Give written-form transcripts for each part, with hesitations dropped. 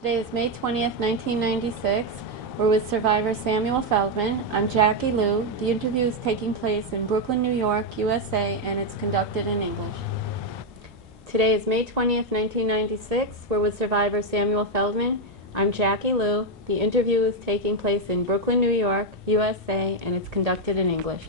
Today is May 20th, 1996. We're with survivor Samuel Feldman. I'm Jackie Liu. The interview is taking place in Brooklyn, New York, USA, and it's conducted in English. Today is May 20th, 1996. We're with survivor Samuel Feldman. I'm Jackie Liu. The interview is taking place in Brooklyn, New York, USA, and it's conducted in English.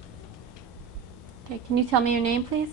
Okay, can you tell me your name, please?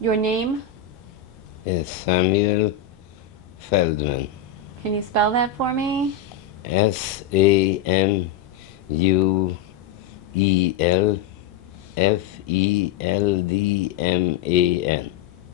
Your name? Yes, Samuel Feldman. Can you spell that for me? Samuel Feldman.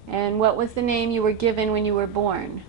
And what was the name you were given when you were born?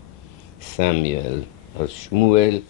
Samuel, or Shmuel.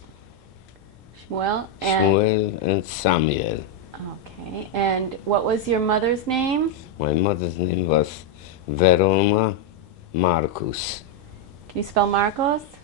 Shmuel. Shmuel and Samuel. Okay. And what was your mother's name? My mother's name was Verona Marcus. Can you spell Marcos? Marcus.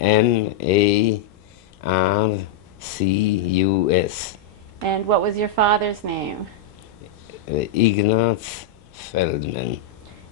And what was your father's name? Ignaz Feldman.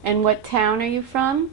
And what town are you from?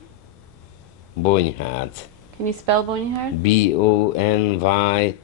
Bonyhard. Can you spell Bonyhard? Bonyhad.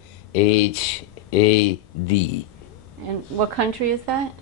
And what country is that?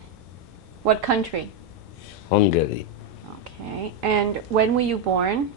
What country? Hungary. Okay. And when were you born?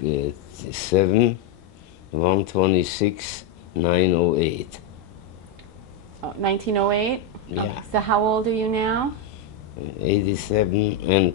7/126/908. Oh, 1908? Yeah. Okay. So how old are you now? 87 and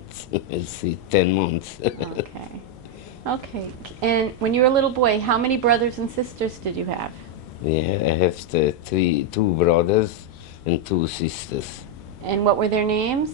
let's see, 10 months. Okay. Okay. And when you were a little boy, how many brothers and sisters did you have? Yeah, I have two brothers and 2 sisters. And what were their names?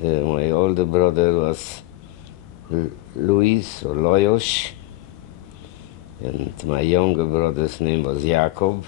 My older brother was Luis or Loyos, and my younger brother's name was Jacob,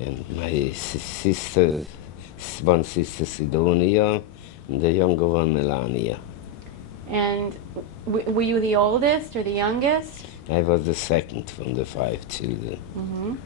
and my one sister Sidonia, and the younger one Melania. And were you the oldest or the youngest? I was the second from the 5 children. Mm-hmm.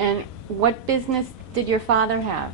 And what business did your father have?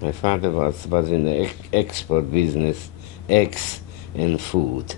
My father was in the export business, eggs and food.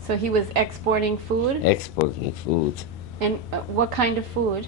So he was exporting food? Exporting food. And what kind of food?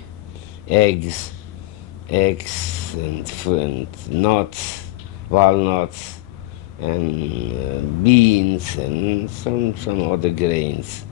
Eggs and nuts, walnuts, and beans and some other grains.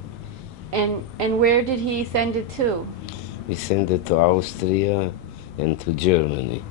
And where did he send it to? We sent it to Austria and to Germany.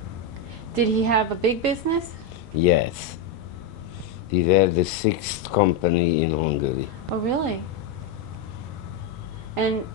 Did he have a big business? Yes. We were the 6th company in Hungary. Oh, really? And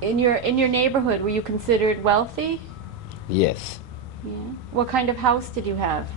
in your neighborhood, were you considered wealthy? Yes. Yeah. What kind of house did you have?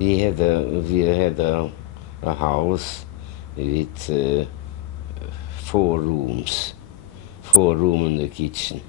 We had a house with 4 rooms. 4 rooms in the kitchen.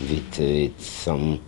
With some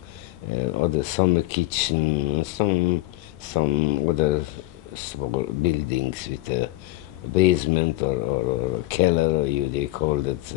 other summer kitchen, some other small buildings with a basement or a keller, they called it.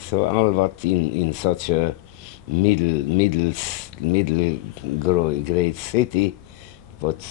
So all what in such a middle great city, what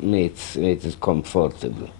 made it comfortable.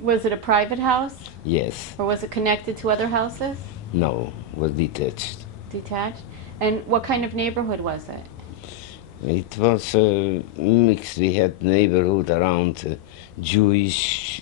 Was it a private house? Yes. Or was it connected to other houses? No, was detached. Detached? And what kind of neighborhood was it? It was mixed. We had neighborhood around Jewish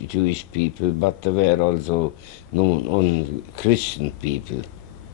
people, but there were also non-Christian people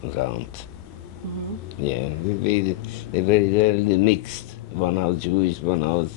around. Mm-hmm. Yeah, they very rarely mixed. One house Jewish, one house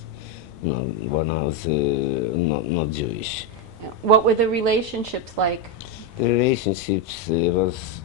not Jewish. What were the relationships like? The relationships was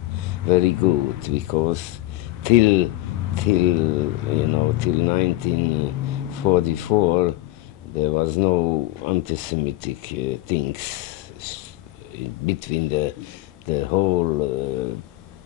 very good because till 1944 there was no anti-Semitic things between the whole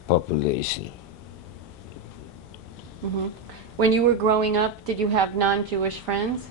population. Mm-hmm. When you were growing up, did you have non-Jewish friends?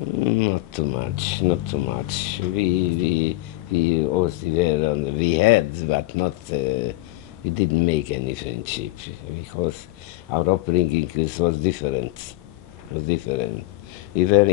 Not too much. We also we had, but not. We didn't make any friendship because our upbringing was different. We were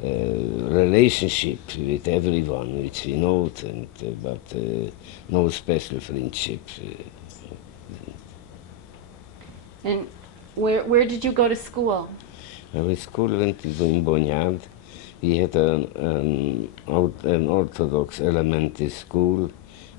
relationship with everyone which we know, and but no special friendship. And where did you go to school? Our school went in Bonjard. We had an Orthodox elementary school.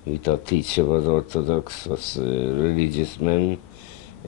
With our teacher was Orthodox, was a religious man,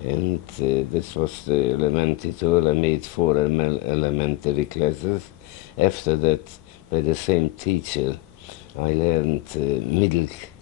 and this was the elementary school. I made four elementary classes. After that, by the same teacher, I learned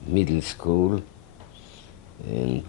middle school and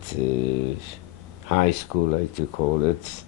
high school, like to call it,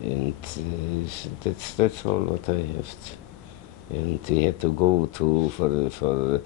and that's all what I have. And we had to go to for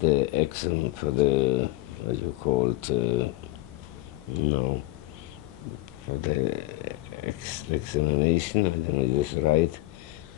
the exam for the what you call it no for the examination. I don't know if it's right,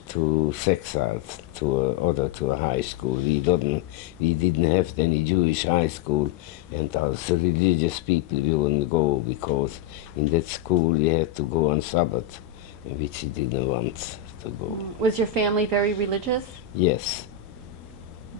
to sex art, to a high school. We didn't have any Jewish high school, and as religious people we wouldn't go because in that school you had to go on Sabbath, which we didn't want to go. Was your family very religious? Yes,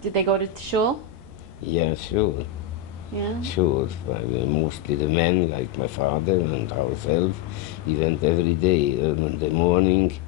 Did they go to shul? yeah, sure. Yeah. Sure, mostly the men, like my father and ourselves, we went every day, in the morning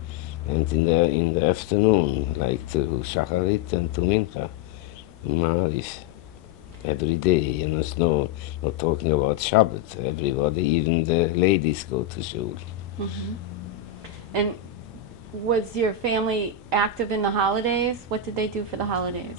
and in the afternoon, like to Shacharit and to Mincha, Ma'ariv, every day. You know, it's not talking about Shabbat. Everybody, even the ladies, go to shul. And was your family active in the holidays? What did they do for the holidays?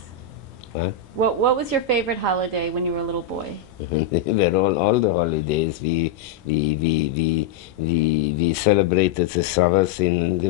Huh? What was your favorite holiday when you were a little boy? Were all the holidays. We celebrated the Sabbath in a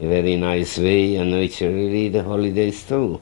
very nice way, and naturally the holidays too,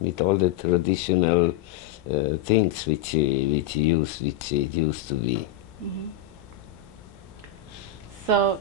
with all the traditional things which it used to be. So,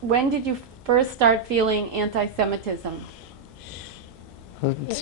when did you first start feeling anti-Semitism?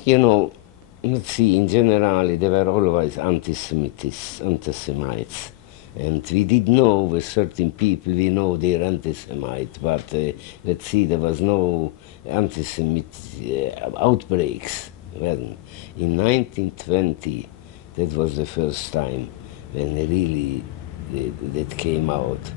You know, let's see, in general, there were always anti-Semites, and we did know with certain people, we know they're anti-Semite, but let's see, there was no anti-Semite outbreaks. Well, in 1920, that was the first time when really that came out.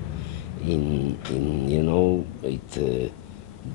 You know,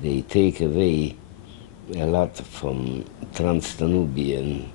they take away a lot from Trans-Danubian.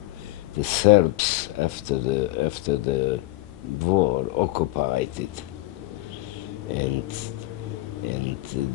The Serbs after the war occupied it, and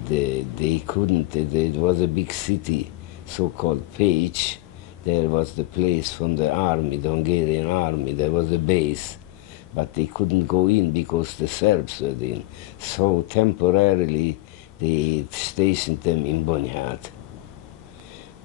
they couldn't. It was a big city, so-called Page. There was the place from the army, the Hungarian army. There was a base, but they couldn't go in because the Serbs were in. So temporarily they stationed them in Bonjad.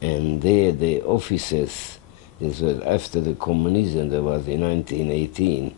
And there the officers, this was after the communism, that was in 1918,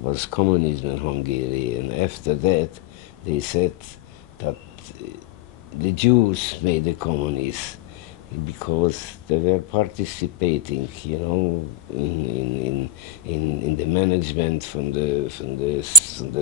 was communism in Hungary, and after that they said that the Jews made the communists because they were participating, you know, in the management from the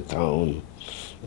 town,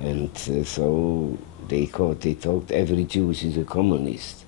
and so they thought every Jew is a communist.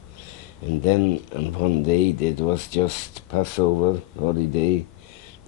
And then on one day, that was just Passover holiday,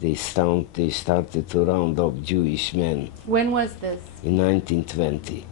they started to round up Jewish men. When was this? In 1920.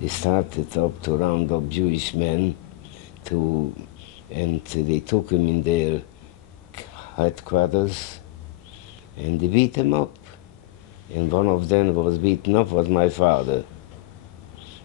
They started up to round up Jewish men and they took them in their headquarters and they beat them up. And one of them was beaten up was my father.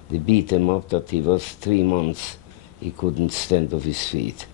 They beat him up that he was 3 months. He couldn't stand off his feet.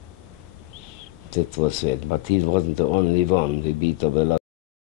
That was it. But he wasn't the only one. They beat up a lot